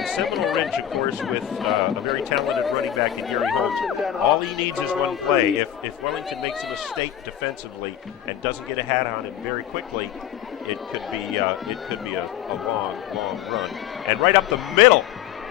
And Seminole Ridge, of course, with a very talented running back in Gary Holmes, all he needs is one play. If Wellington makes a mistake defensively and doesn't get a hat on him very quickly, it could be a long run. And right up the middle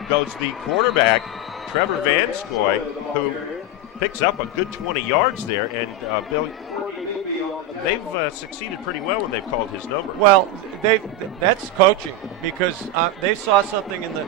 goes the quarterback, Trevor Vanskoy, who picks up a good 20 yards there. And Bill, they've succeeded pretty well when they've called his number. Well, that's coaching, because they saw something in the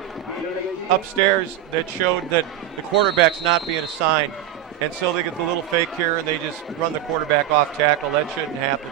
upstairs that showed that the quarterback's not being assigned, and so they get the little fake here and they just run the quarterback off tackle. That shouldn't happen.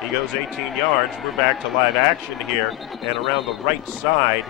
He goes 18 yards. We're back to live action here, and around the right side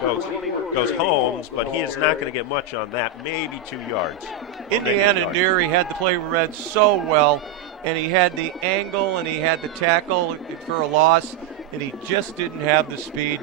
goes Holmes, but he is not going to get much on that, maybe 2 yards. Indiana Neary had the play read so well, and he had the angle and he had the tackle for a loss, and he just didn't have the speed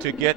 to get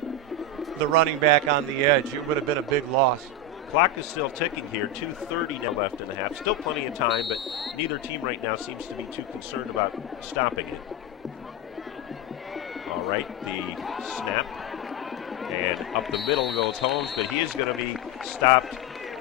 the running back on the edge. It would have been a big loss. Clock is still ticking here, 2:30 now left in the half. Still plenty of time, but neither team right now seems to be too concerned about stopping it. All right, the snap. And up the middle goes Holmes, but he is going to be stopped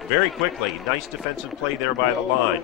very quickly. Nice defensive play there by the line.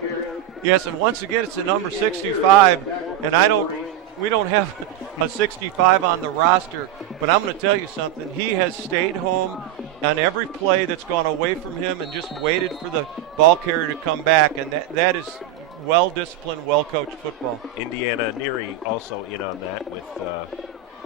Yes, and once again, it's a number 65, and we don't have a 65 on the roster, but I'm going to tell you something. He has stayed home on every play that's gone away from him and just waited for the ball carrier to come back, and that is well-disciplined, well-coached football. Indiana Neary also in on that with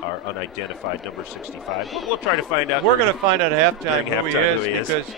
our unidentified number 65. We'll try to find out. We're going to find out at halftime who he is, because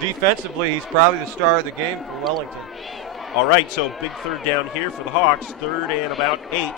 defensively he's probably the star of the game for Wellington. All right, so big third down here for the Hawks, 3rd and about 8.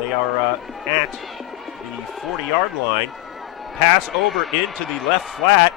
They are at the 40-yard line. Pass over into the left flat.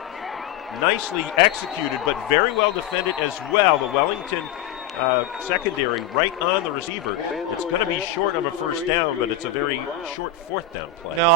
Nicely executed, but very well defended as well. The Wellington secondary right on the receiver. It's going to be short of a first down, but it's a very short 4th down play. No,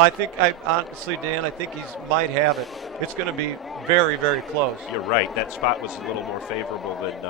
honestly, Dan, I think he might have it. It's going to be very, very close. You're right. That spot was a little more favorable than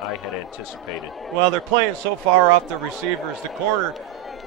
I had anticipated. Well, they're playing so far off the receivers. The corner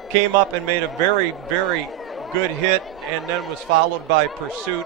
came up and made a very, very good hit, and then was followed by Pursuit,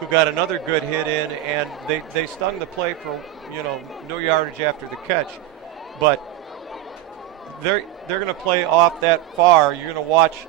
who got another good hit in, and they stung the play for no yardage after the catch. But they're going to play off that far. You're going to watch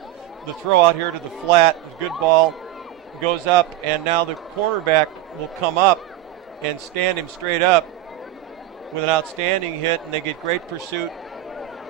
the throw out here to the flat. Good ball goes up, and now the cornerback will come up and stand him straight up with an outstanding hit, and they get great Pursuit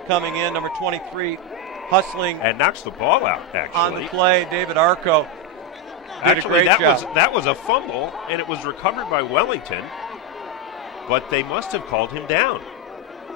coming in. Number 23 hustling and knocks the ball out. Actually, on the play, David Arco did a great job. That was a fumble, and it was recovered by Wellington, but they must have called him down.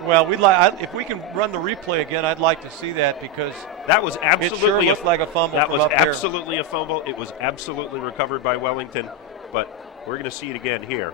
Well, if we can run the replay again, I'd like to see that, because that was absolutely it sure looked like a fumble. That was up absolutely a fumble. It was absolutely recovered by Wellington, but we're going to see it again here.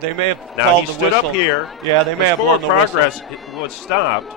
They may have now called he the stood whistle. Up here. Yeah, they may have blown the progress whistle. It was stopped,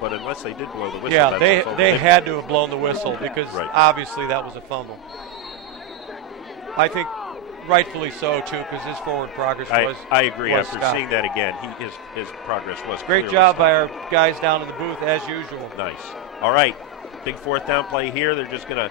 but unless they did blow the whistle, yeah, that's a fumble. they had to have blown the whistle, because obviously that was a fumble. I think rightfully so too, because his forward progress was. I agree. Was After stopped. seeing that again, his progress was great clearly job stopped. by our guys down in the booth as usual. Nice. All right, big 4th down play here. They're just gonna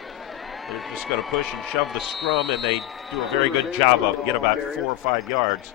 push and shove the scrum, and they do a very good job of get about 4 or 5 yards.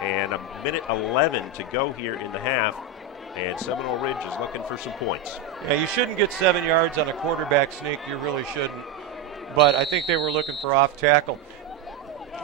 And a minute 11 to go here in the half, and Seminole Ridge is looking for some points. Yeah, you shouldn't get 7 yards on a quarterback sneak. You really shouldn't. But I think they were looking for off tackle.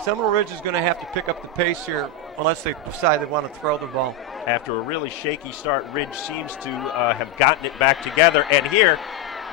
Seminole Ridge is going to have to pick up the pace here unless they decide they want to throw the ball. After a really shaky start, Ridge seems to have gotten it back together. And here,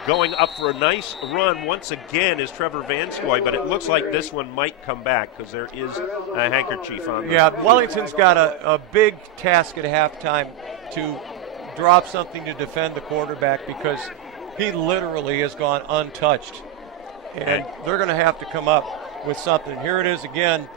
going up for a nice run once again is Trevor Vanskoy, but it looks like this one might come back because there is a handkerchief on there. Yeah, Wellington's got a big task at halftime to drop something to defend the quarterback, because he literally has gone untouched. And they're going to have to come up with something. Here it is again.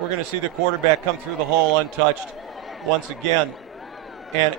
We're going to see the quarterback come through the hole untouched once again. And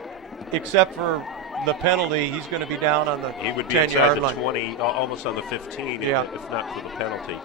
except for the penalty, he's going to be down on the 10-yard line. He would be inside the 20, almost on the 15, yeah. if not for the penalty.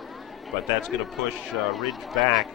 But that's going to push Ridge back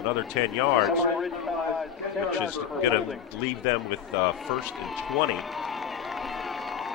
another 10 yards, which is going to leave them with 1st and 20.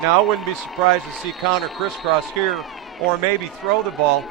Now, I wouldn't be surprised to see counter crisscross here, or maybe throw the ball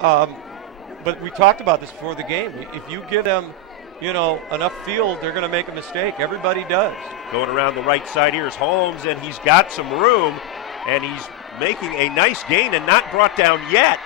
But we talked about this before the game. If you give them, enough field, they're going to make a mistake. Everybody does. Going around the right side here is Holmes, and he's got some room, and he's making a nice gain and not brought down yet.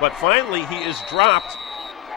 But finally, he is dropped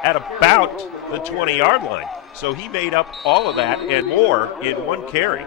at about the 20-yard line. So he made up all of that and more in one carry.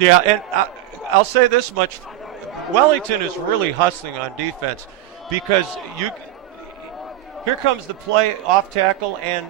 Yeah, and I'll say this much. Wellington is really hustling on defense because here comes the play off tackle, and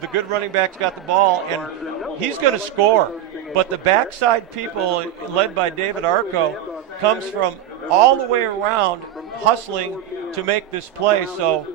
the good running back's got the ball, and he's going to score. But the backside people, led by David Arco, comes from all the way around hustling to make this play. So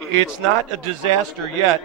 it's not a disaster yet,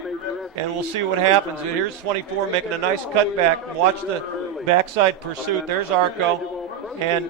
and we'll see what happens. Here's 24 making a nice cutback. Watch the backside pursuit. There's Arco, and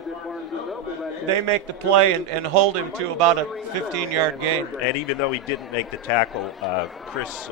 they make the play and hold him to about a 15-yard gain. And even though he didn't make the tackle, Chris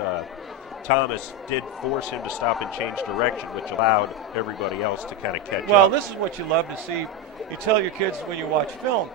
Thomas did force him to stop and change direction, which allowed everybody else to kind of catch up. Well, this is what you love to see. You tell your kids when you watch film,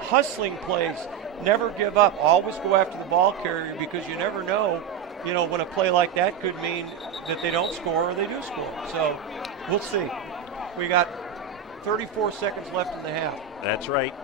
hustling plays, never give up. Always go after the ball carrier because you never know, when a play like that could mean that they don't score or they do score. So we'll see. We got 34 seconds left in the half. That's right.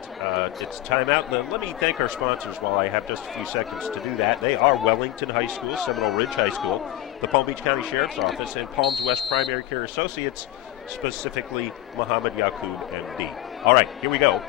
It's timeout. Let me thank our sponsors while I have just a few seconds to do that. They are Wellington High School, Seminole Ridge High School, the Palm Beach County Sheriff's Office, and Palms West Primary Care Associates, specifically Muhammad Yaqub, MD. All right, here we go.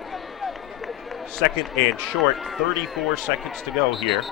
Second and short, 34 seconds to go here.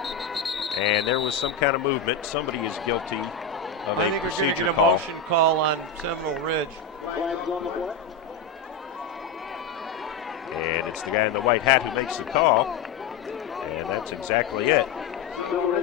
And there was some kind of movement. Somebody is guilty of I a think we're procedure going to get a call. motion call on Seminole Ridge. And it's the guy in the white hat who makes the call. And that's exactly it.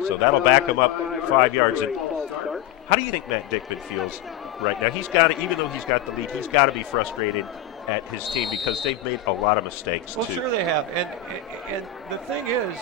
So that'll back him up 5 yards. And how do you think Matt Dickman feels right now? He's got to, even though he's got the lead, he's got to be frustrated at his team because they've made a lot of mistakes, well, too. Sure they have. And the thing is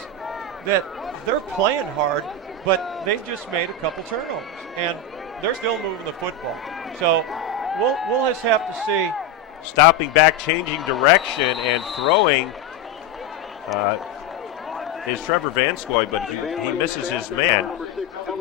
that they're playing hard, but they've just made a couple turnovers. And they're still moving the football. So we'll just have to see. Stopping back, changing direction, and throwing is Trevor Vanskoy, but he misses his man.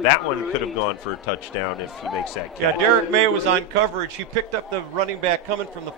That one could have gone for a touchdown if he makes that catch. Yeah, Derek May was on coverage. He picked up the running back coming from the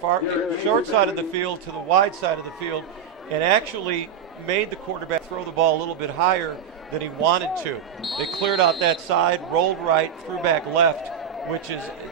short side of the field to the wide side of the field and actually made the quarterback throw the ball a little bit higher than he wanted to. They cleared out that side, rolled right, threw back left,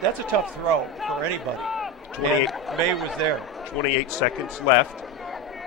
that's a tough throw for anybody. 28, and May was there. 28 seconds left.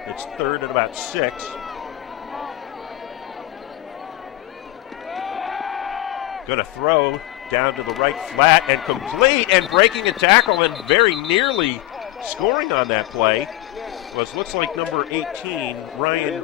It's third and about 6. Going to throw down to the right flat and complete, and breaking a tackle and very nearly scoring on that play looks like number 18, Ryan.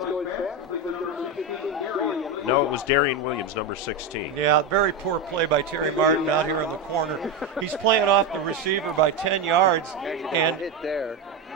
No, it was Darian Williams, number 16. Yeah, very poor play by Terry Martin out here in the corner. He's playing off the receiver by 10 yards, and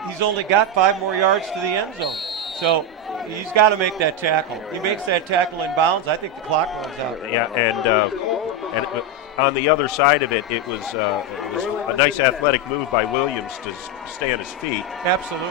he's only got 5 more yards to the end zone. So he's got to make that tackle. He makes that tackle in bounds, I think the clock runs out. Yeah, and on the other side of it, it was a nice athletic move by Williams to stay on his feet. Absolutely.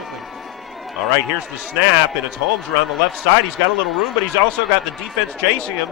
All right, here's the snap, and it's Holmes around the left side. He's got a little room, but he's also got the defense chasing him.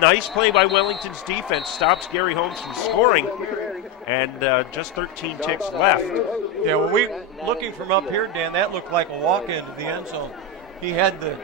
Nice play by Wellington's defense. Stops Gary Holmes from scoring, and just 13 ticks left. Yeah, when we looking from up here, Dan, that looked like a walk into the end zone. He had the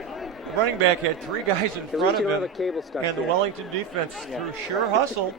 running back had 3 guys in front of him, and the Wellington defense, through sheer hustle,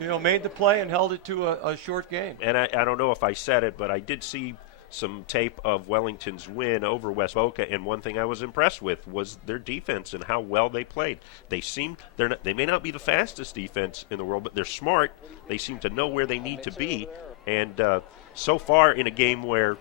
made the play and held it to a short game. And I don't know if I said it, but I did see some tape of Wellington's win over West Boca, and one thing I was impressed with was their defense and how well they played. They may not be the fastest defense in the world, but they're smart. They seem to know where they need to be, and so far in a game where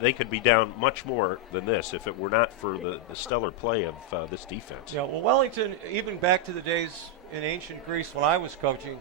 they could be down much more than this if it were not for the stellar play of this defense. Yeah, well, Wellington, even back to the days in ancient Greece when I was coaching,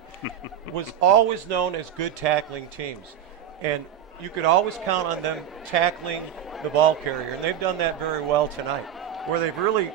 was always known as good tackling teams, and you could always count on them tackling the ball carrier, and they've done that very well tonight. Where they've really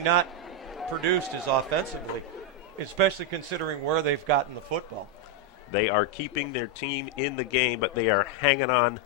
not produced is offensively, especially considering where they've gotten the football. They are keeping their team in the game, but they are hanging on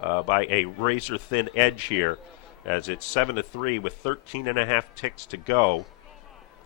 by a razor-thin edge here, as it's 7-3 with 13 and a half ticks to go.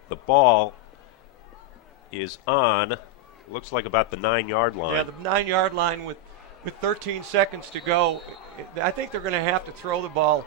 The ball is on, looks like about the 9-yard line. Yeah, the 9-yard line with 13 seconds to go. I think they're going to have to throw the ball.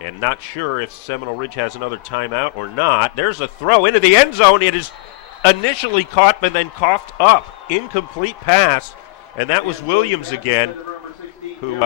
And not sure if Seminole Ridge has another timeout or not. There's a throw into the end zone. It is initially caught but then coughed up. Incomplete pass. And that was Williams again, who,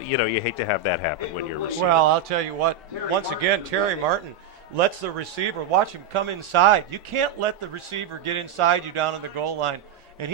you hate to have that happen when you're a receiver. Well, I'll tell you what, once again, Terry Martin lets the receiver, watch him come inside. You can't let the receiver get inside you down on the goal line. And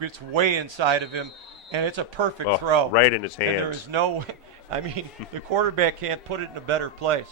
gets way inside of him, and it's a perfect throw. Right in his hands. And there is no way. I mean, the quarterback can't put it in a better place.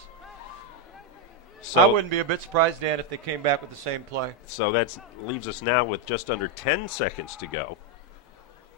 So I wouldn't be a bit surprised, Dan, if they came back with the same play. So that leaves us now with just under 10 seconds to go.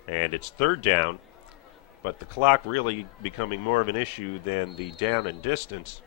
And it's third down, but the clock really becoming more of an issue than the down and distance.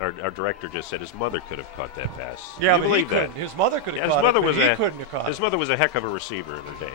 Our director just said his mother could have caught that pass. Yeah, but he couldn't. His mother could have caught it, but he couldn't have caught it. His mother was a heck of a receiver in her day.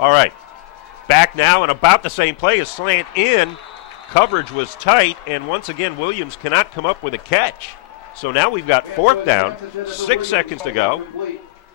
All right. Back now, and about the same play as slant in. Coverage was tight, and once again, Williams cannot come up with a catch. So now we've got fourth down, 6 seconds to go.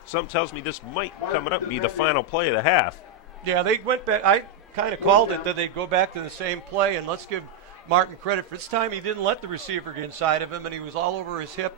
Something tells me this might coming up be the final play of the half. Yeah, they went back. I kind of called it that they'd go back to the same play, and let's give Martin credit for this time. He didn't let the receiver get inside of him, and he was all over his hip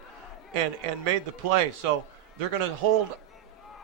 and made the play. So they're going to hold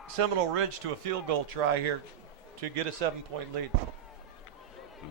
Seminole Ridge to a field goal try here to get a 7-point lead.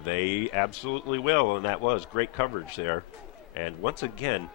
They absolutely will, and that was great coverage there. And once again,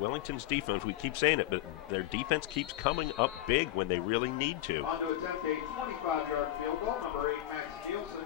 Wellington's defense, we keep saying it, but their defense keeps coming up big when they really need to. On to attempt a 25-yard field goal, number 8, Max Nielsen.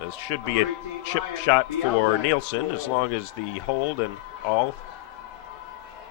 This should be a chip shot for Nielsen as long as the hold and all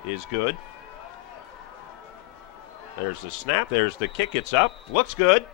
is good. There's the snap. There's the kick. It's up. Looks good.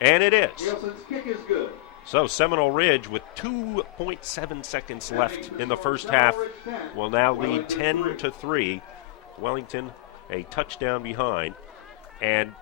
And it is. Nielsen's kick is good. So Seminole Ridge, with 2.7 seconds left in the first half, will now lead 10-3. Wellington a touchdown behind. And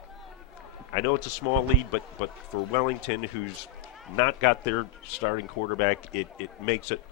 I know it's a small lead, but for Wellington, who's not got their starting quarterback, it makes it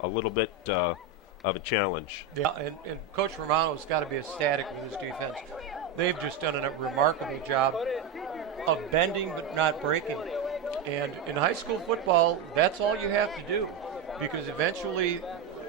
a little bit of a challenge. Yeah, and Coach Romano's got to be ecstatic with his defense. They've just done a remarkable job of bending but not breaking. And in high school football, that's all you have to do, because eventually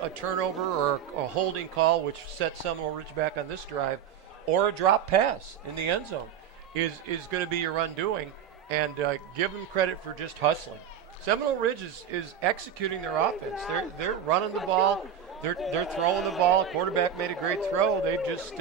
a turnover or a holding call, which sets Seminole Ridge back on this drive, or a drop pass in the end zone is going to be your undoing. And give them credit for just hustling. Seminole Ridge is executing their offense. They're running the ball. They're throwing the ball. Quarterback made a great throw. They've just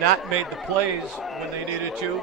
not made the plays when they needed to,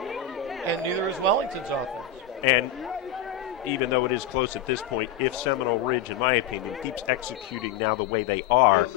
and neither is Wellington's offense. And even though it is close at this point, if Seminole Ridge, in my opinion, keeps executing now the way they are,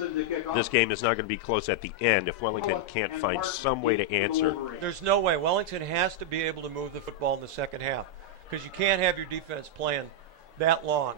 this game is not going to be close at the end if Wellington can't find some way to answer. There's no way. Wellington has to be able to move the football in the second half, because you can't have your defense playing that long.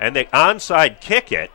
And they onside kick it.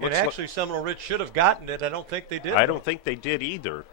And actually, Seminole Ridge should have gotten it. I don't think they did. I don't think they did either.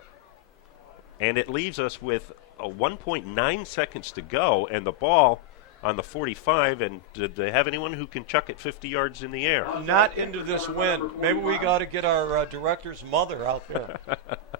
And it leaves us with 1.9 seconds to go, and the ball on the 45. And did they have anyone who can chuck it 50 yards in the air? Not into this wind. Maybe we got to get our director's mother out there,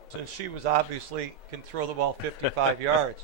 since she was obviously can throw the ball 55 yards.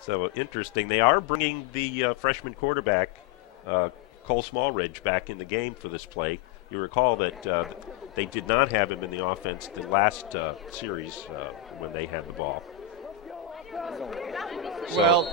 So interesting. They are bringing the freshman quarterback, Cole Smallridge, back in the game for this play. You recall that they did not have him in the offense the last series when they had the ball. Well,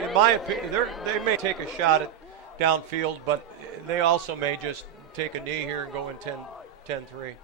in my opinion, they may take a shot at downfield, but they also may just take a knee here and go in 10-3.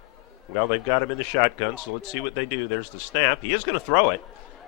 Well, they've got him in the shotgun, so let's see what they do. There's the snap. He is going to throw it,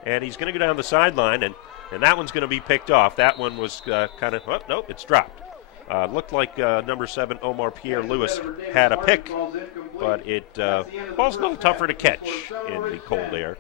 and he's going to go down the sideline, and that one's going to be picked off. That one was kind of, nope, it's dropped. Looked like number 7, Omar Pierre-Lewis, had a pick, but it ball's a little tougher to catch in the cold air.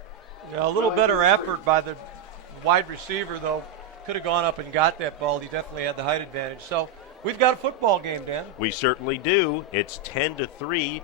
Yeah, a little better effort by the wide receiver, though. Could have gone up and got that ball. He definitely had the height advantage. So we've got a football game, Dan. We certainly do. It's 10-3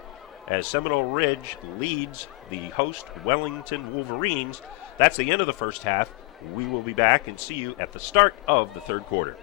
as Seminole Ridge leads the host Wellington Wolverines. That's the end of the first half. We will be back and see you at the start of the third quarter.